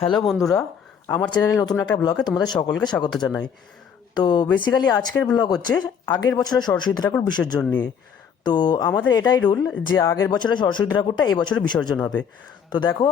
Hello বন্ধুরা, আমার চ্যানেলে নতুন একটা ব্লগে তোমাদের সকলকে স্বাগত জানাই। তো বেসিক্যালি আজকের ব্লগ হচ্ছে আগের বছরের সরস্বতী ঠাকুর বিসর্জন নিয়ে। তো আমাদের এটাই রুল যে আগের বছরের সরস্বতী ঠাকুরটা এই বছরে বিসর্জন হবে। তো দেখো,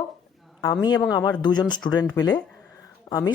আমি এবং আমার দুজন স্টুডেন্ট মিলে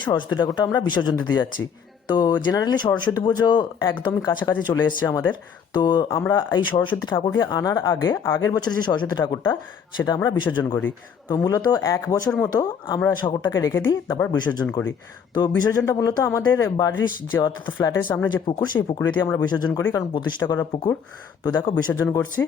সরস্বতী ঠাকুরটা আমরা বিসর্জন দিতে যাচ্ছি। তো জেনারেলি সরস্বতী পুজো একদমই কাছাকাছি চলে এসেছে আমাদের। তো আমরা এই সরস্বতী ঠাকুরকে আনার আগে আগের বছর যে সরস্বতী ঠাকুরটা সেটা আমরা বিসর্জন করি। তো মূলত এক বছর মতো আমরা ঠাকুরটাকে রেখে দিই, তারপর বিসর্জন করি। তো বিসর্জনটা মূলত আমাদের বাড়ির যে অর্থাৎ ফ্ল্যাটের সামনে যে পুকুর, সেই পুকুরেতেই আমরা বিসর্জন করি, কারণ প্রতিষ্ঠা করা পুকুর। তো দেখো বিসর্জন করছি।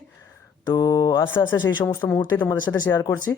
তো আস্তে আস্তে সেই সমস্ত মুহূর্তেই তোমাদের সাথে শেয়ার করছি।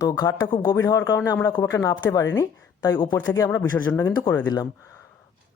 তো ঘাটটা খুব গভীর হওয়ার কারণে আমরা খুব একটা নামতে পারিনি, তাই উপর থেকে আমরা বিসর্জনটা কিন্তু করে দিলাম।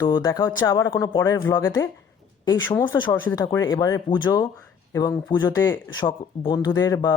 তো দেখা হচ্ছে আবার কোনো পরের ভ্লগেতে। এই সমস্ত সরস্বতী ঠাকুরের এবারের পুজো এবং পুজোতে বন্ধুদের বা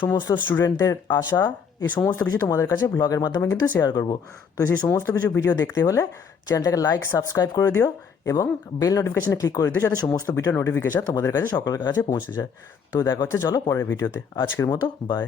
সমস্ত স্টুডেন্টদের আসা, এই সমস্ত কিছু তোমাদের কাছে ভ্লগের মাধ্যমে কিন্তু শেয়ার করব। তো সেই সমস্ত কিছু ভিডিও দেখতে হলে চ্যানেলটাকে লাইক সাবস্ক্রাইব করে দিও এবং বেল নোটিফিকেশানে ক্লিক করে দিও, যাতে সমস্ত ভিডিও নোটিফিকেশান তোমাদের কাছে সকলের কাছে পৌঁছে যায়। তো দেখা হচ্ছে, চলো পরের ভিডিওতে। আজকের মতো বাই।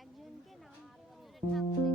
একজনকে নাম